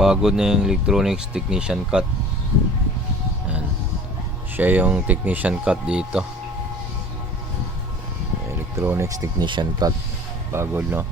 Pagod na yung electronics technician cut. Yan. Siya yung technician cut dito. Electronics technician cut. Pagod, no?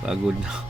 Pagod na.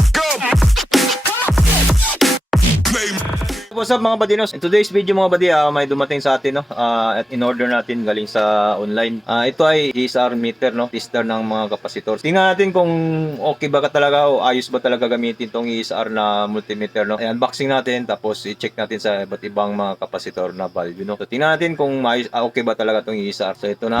What's up mga badinos? In today's video mga badi, may dumating sa atin, no? At in-order natin galing sa online. Ito ay ESR meter, no? Tester ng mga kapasitor. Tingnan natin kung okay ba talaga o ayos ba talaga gamitin tong ESR na multimeter, no? Unboxing natin tapos i-check natin sa iba't ibang mga kapasitor na value, no? So tingnan natin kung okay ba talaga tong ESR. So ito na.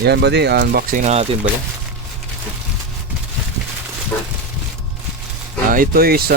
Yan badi, unboxing na natin badi. Ito is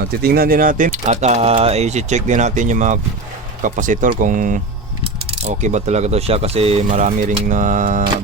titingnan din natin at i-check din natin yung mga kapasitor kung okay ba talaga to siya, kasi marami ring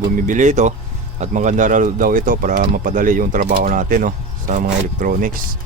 bumibili ito at maganda daw ito para mapadali yung trabaho natin, no, sa mga electronics.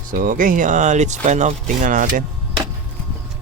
So okay, let's find out. Tingnan natin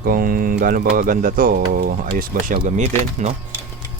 kung gaano ba kaganda to o ayos ba siya gamitin, no.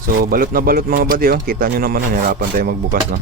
So balot na balot mga buddy, oh. Kita nyo naman, nahirapan tayo magbukas, no.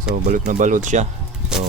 So balot na balot siya. So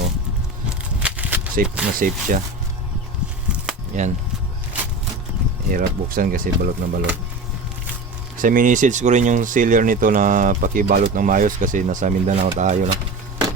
safe na safe siya. Yan. Hirap buksan kasi balot na balot. Kasi minisage ko rin yung sealer nito na pakibalot ng maayos kasi nasa Mindanao tayo, no?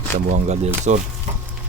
Sa Buanga del Sur.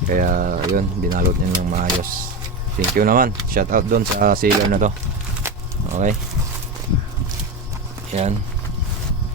Kaya yun, binalot niya ng maayos. Thank you naman. Shout out doon sa sealer na to. Okay. Yan.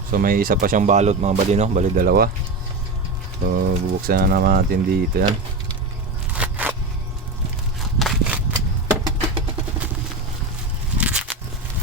So may isa pa siyang balot mga buddy, no? Bali dalawa. So bubuksan na naman natin dito yan.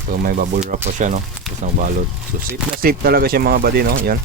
So may bubble wrap pa siya, no? Tapos ng balot. So safe na safe talaga siya mga buddy, no? Yan.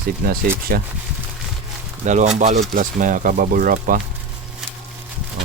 Safe na safe siya. Dalawang balot plus may ka-bubble wrap pa.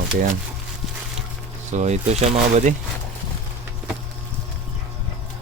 Okay yan. So ito siya mga buddy.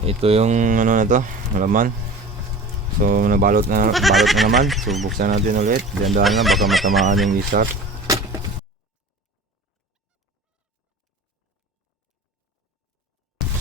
Ito yung ano na to, laman. So balot na naman. So buksan natin ulit. Diyan na, baka matamaan yung lizard.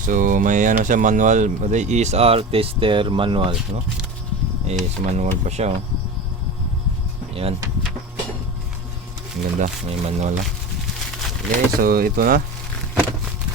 So may ano siya, manual, ESR tester manual, no? Manual pa siya, oh. Yan. Ang ganda, may manual na. Okay, so ito na.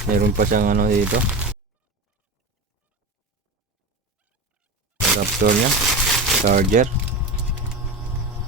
Meron pa siyang ano dito. Adapter niya, charger.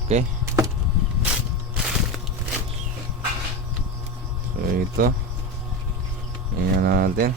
Okay. So ito. Ayan natin.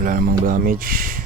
Wala namang damage.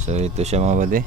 So ito siya mga buddy.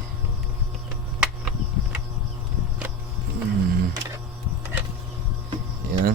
Yan.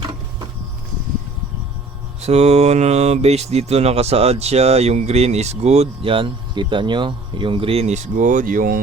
So base dito nakasaad siya, yung green is good. Yan, kita nyo, yung green is good, yung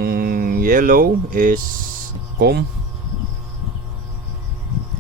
yellow is COM,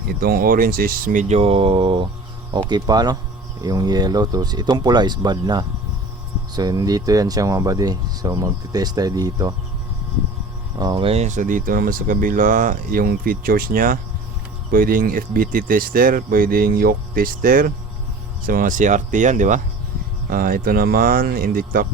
itong orange is medyo okay pa, no, yung yellow to. Itong pula is bad na. So dito yan siya mga buddy. So magte-test tayo dito. Okay, so dito naman sa kabila yung features nya. Pwedeng FBT tester, pwedeng yoke tester sa mga CRT yan, di ba? Ito naman inductor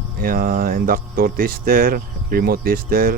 tester, remote tester,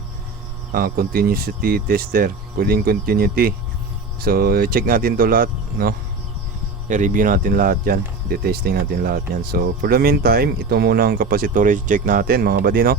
continuity tester, pwedeng continuity. So check natin to lahat, no? I-review natin lahat yan, de-testing natin lahat yan. So for the meantime, ito muna ang capacitor check natin mga buddy, no?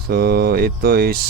So ito is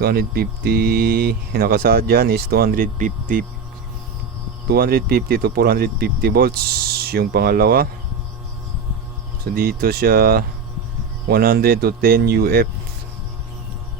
250, nakasaad dyan is 250 to 450 volts yung pangalawa. So dito siya 100 to 10 UF,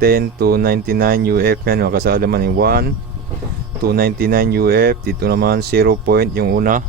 10 to 99 UF yan, nakasaad naman yung 1 to 99 UF. Dito naman 0 point yung una,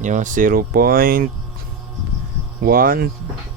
yung 0.1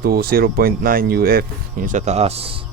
to 0.9 UF yung sa taas.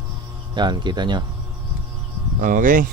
Yan, kita nyo. Okay,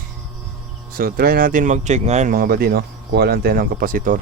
so try natin mag-check ngayon mga buddy, no? Kuha lang tayo ng kapasitor.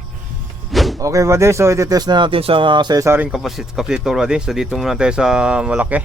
Okay buddy, so iti-test na natin sa sesaring kapasitor buddy. So dito muna tayo sa malaki.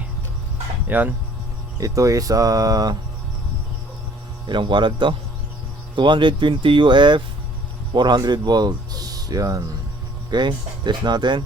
Yan, ito is ilang farad to? 220 UF, 400 volts. Yan. Okay, test natin.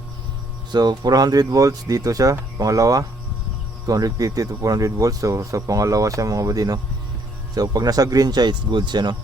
So 400 volts dito siya, pangalawa. 250 to 400 volts. So sa pangalawa siya mga buddy, no. So pag nasa green siya, it's good siya, no.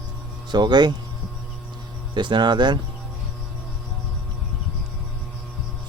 So okay, test na natin.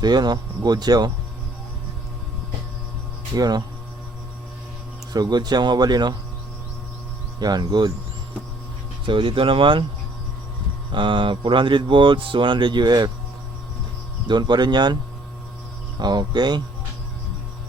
So yun, oh, good siya, oh. Yun, oh. So good siya mga buddy, no. Yan, good. So dito naman 400 volts, 100 UF. Doon pa rin yan. Okay.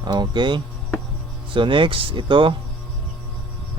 Okay. So next, ito.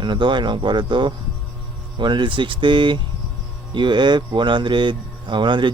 Ano to? Ano para to? 160 UF, 100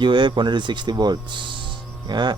UF, 160 volts. Yan.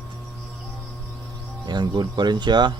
Yan, good pa rin siya.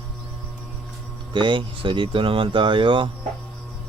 Okay, so dito naman tayo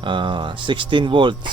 16 volts,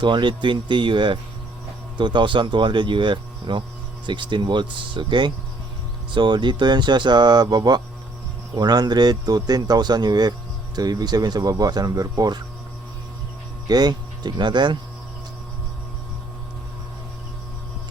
220 UF, 2200 UF, no? 16 volts. Okay, so dito yan siya sa baba, 100 to 10,000 UF. So ibig sabihin sa baba, sa number 4. Okay, check natin.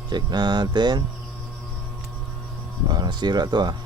Check natin. Parang sira to, ah.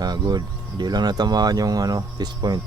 Good. Hindi lang natamaan yung ano, test point.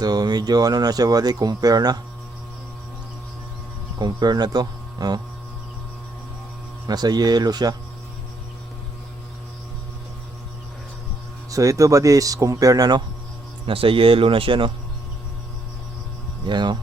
So medyo ano na siya buddy, compare na. Compare na to. Oh. Nasa yellow siya. So ito buddy is compare na, no. Nasa yellow na siya, no. Yan, oh.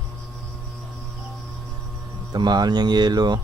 Tamaan niyang yellow.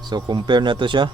So compare na to siya.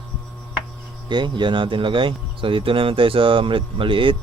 Okay, diyan natin lagay. So dito naman tayo sa maliit.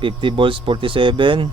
50 volts, 47.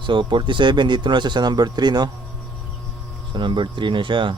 So 47 dito na siya sa number 3, no. So number 3 na siya.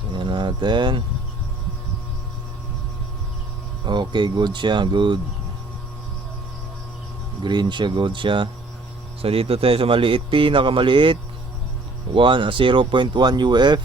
Tingnan natin. Okay, good siya, good. Green siya, good siya. So dito tayo sa maliit, pinakamaliit. 0.1 UF.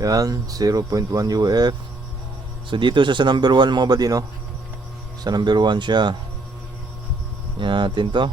Yan, 0.1 UF. So dito siya sa number 1 mga buddy, no. Sa number 1 siya. Yan natin to.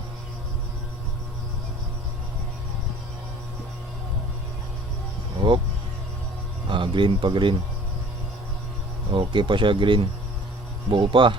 Hop. Green pa, green. Okay pa siya, green. Buo pa.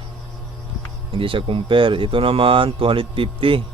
Hindi siya compare. Ito naman 250.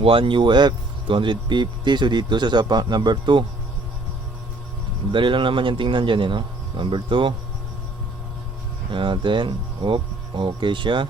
1 UF. 250. So dito sa number 2. Dali lang naman yung tingnan dyan, no? Number 2 natin. Okay siya.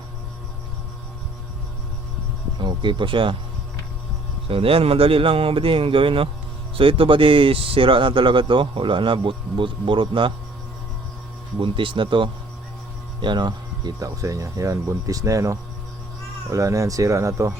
Okay pa siya. So yan, madali lang mga buddy yung gawin, no? So ito buddy, sira na talaga to. Wala na, burot na. Buntis na to. Yan, no? Kita ko sa inyo. Yan, buntis na yan, no? Wala na yan, sira na to.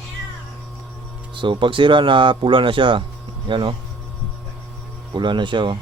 So pag sira na, pula na siya. Yan, no? Pula na siya, oh.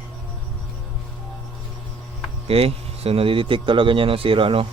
Okay, so nadidetect talaga niya ng sira, no?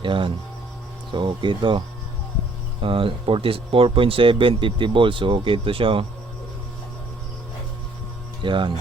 Yan. So okay to. 4.7 50 volts. So okay to siya, oh. Yan.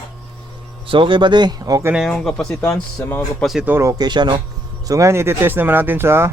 So okay buddy, okay na yung capacitance sa mga kapasitor, okay siya, no? So ngayon i-test naman natin sa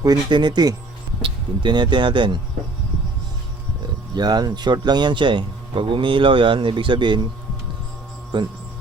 continuity. Continuity natin. Yan, short lang yan siya, eh. Pag umilaw yan, ibig sabihin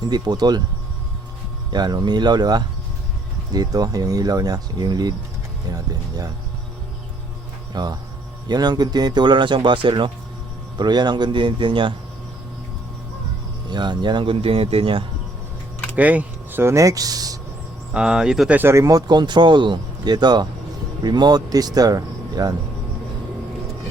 hindi putol. Yan, umilaw, di ba? Dito, yung ilaw niya, yung lead. Yan natin, yan. Yan ang continuity, wala lang siyang buzzer, no? Pero yan ang continuity niya. Yan ang continuity niya. Okay, so next, dito tayo sa remote control. Dito, remote tester. Yan.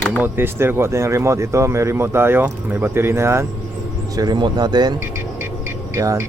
Remote tester, kuha tayo yung remote. Ito, may remote tayo. May battery na yan. So remote natin. Yan.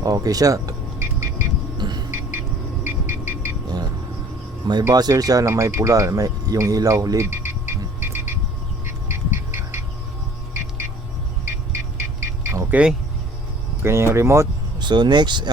Okay siya. Yan. May buzzer siya na may pula. May yung ilaw, lead. Okay. Okay na yung remote. So next,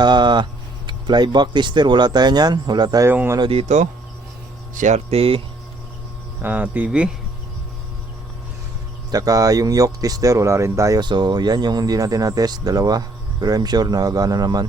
flyback tester. Wala tayo nyan. Wala tayong ano dito. CRT TV. Tsaka yung yoke tester wala rin tayo. So yan yung hindi natin na-test, dalawa. Pero I'm sure nakagana naman.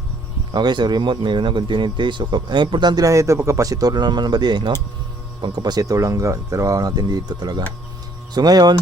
Okay, so remote, mayroon na continuity. So, importante lang dito, pagkapasitor lang naman ba di, no? Pangkapasitor lang trabaho natin dito talaga. So, ngayon,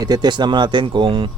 itetest naman natin kung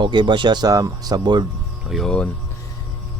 okay ba siya sa board. Ayun.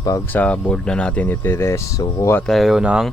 Pag sa board na natin itetest. So, kuha tayo ng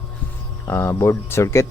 board circuit.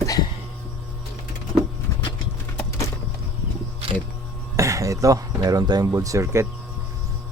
Ito, meron tayong board circuit.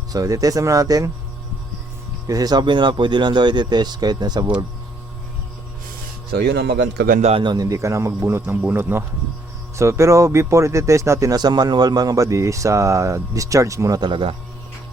So, itetest naman natin. Kasi sabi nila pwede lang daw i-test kahit nasa board. So yun ang kagandahan nun, hindi ka na magbunot ng bunot, no. So pero before i-test natin nasa manual mga buddy, sa discharge muna talaga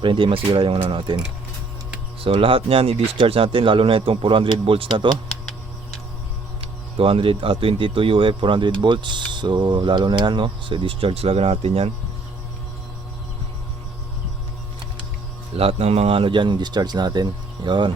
para hindi masira yung ano natin. So lahat niyan i-discharge natin, lalo na itong 400 volts na to, 22 UF 400 volts. So lalo na yan, no. So discharge talaga natin yan. Lahat ng mga ano dyan, discharge natin. Yun.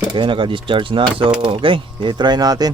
Okay, naka-discharge na. So, okay. I-try natin.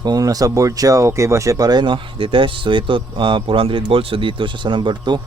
Kung nasa board siya, okay ba siya pa rin, no? I-test. So, ito, 400 volts. So, dito siya sa number 2.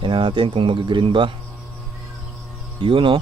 Tingnan natin kung mag-green ba. Yun, oh.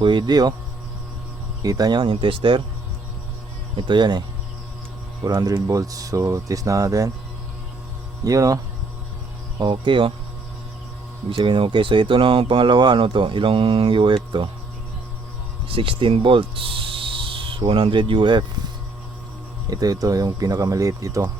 Pwede, oh. Kita nyo, yung tester. Ito yan, eh. 400 volts. So, test natin. Yun, oh. Okay, oh. Ibig sabihin, okay. So ito na ang pangalawa, ano to, ilang UF to, 16 volts 100 UF. Ito yung pinakamaliit. Ito.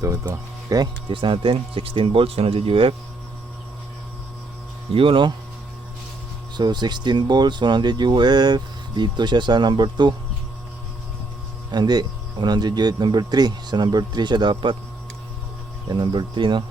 Okay, test natin. 16 volts 100 UF. Yun, no. So 16 volts 100 UF. Dito siya sa number 2. Hindi, 100 UF number 3. Sa number 3 siya dapat. Yan number 3, no.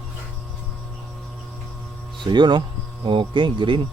So yun, no. Okay, green.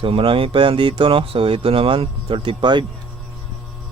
So marami pa yan dito, no. So ito naman 35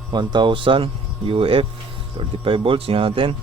1000 UF 35 volts. Yun natin.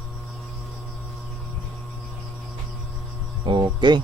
Okay,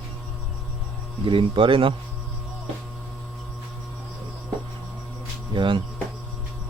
green pa rin, no. Yan.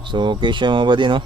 So okay siya mga buddy, no.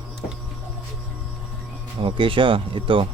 Okay siya. Ito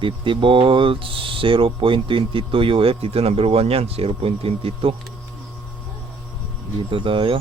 50 volts 0.22 UF. Dito number 1 yan, 0.22. Dito tayo.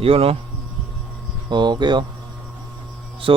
Yun, oh. Okay, oh. So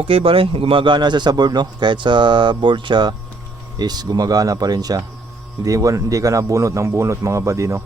okay ba rin, gumagana siya sa board, no. Kahit sa board siya is gumagana pa rin siya. Hindi ka na bunot ng bunot mga buddy, no.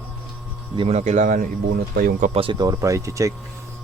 Hindi mo na kailangan ibunot pa yung capacitor para i-check.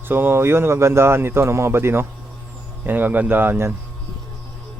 So yun ang kagandahan nito, no mga buddy, no. Yan ang kagandahan yan.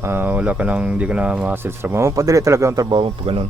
Wala ka nang, hindi ka na ma-hassle sa trabaho. Padali talaga ang trabaho mo pag ganun.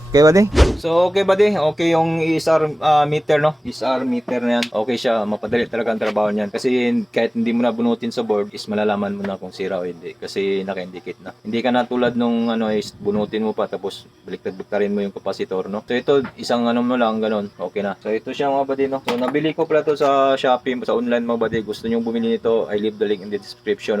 Okay buddy? So okay buddy, okay yung ESR meter, no? ESR meter na yan. Okay siya, mapadali talaga ang trabaho niyan. Kasi kahit hindi mo na bunutin sa board is malalaman mo na kung sira o hindi. Kasi naka-indicate na. Hindi ka na tulad nung ano is bunutin mo pa tapos baliktad-baliktarin mo yung kapasitor, no? So ito, isang ano mo lang, ganun. Okay na. So ito siya mga buddy, no? So nabili ko pala to sa Shopee, sa online mga buddy. Gusto nyo bumili nito, I leave the link in the description,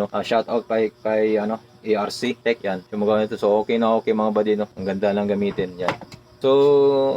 no? Shout out kay ano, ARC Tech yan. Yung mga ganito. So okay na okay mga buddy, no? Ang ganda lang gamitin yan. So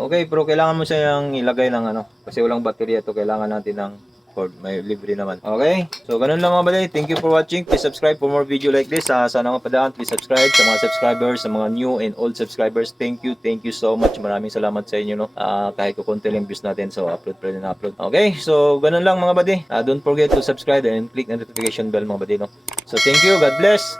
okay, pero kailangan mo siyang ilagay ng ano, kasi walang baterya to, kailangan natin ng cord, may libre naman. Okay, so ganun lang mga buddy. Thank you for watching. Please subscribe for more video like this. Sana mapadaan, please subscribe sa mga subscribers, sa mga new and old subscribers. Thank you so much. Maraming salamat sa inyo, no. Kahit kukunti lang views natin, so upload pa rin upload. Okay, so ganun lang mga buddy. Don't forget to subscribe and click the notification bell mga buddy, no. So thank you, God bless.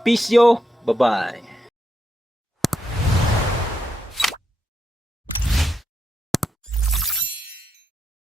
Peace yo. Bye-bye.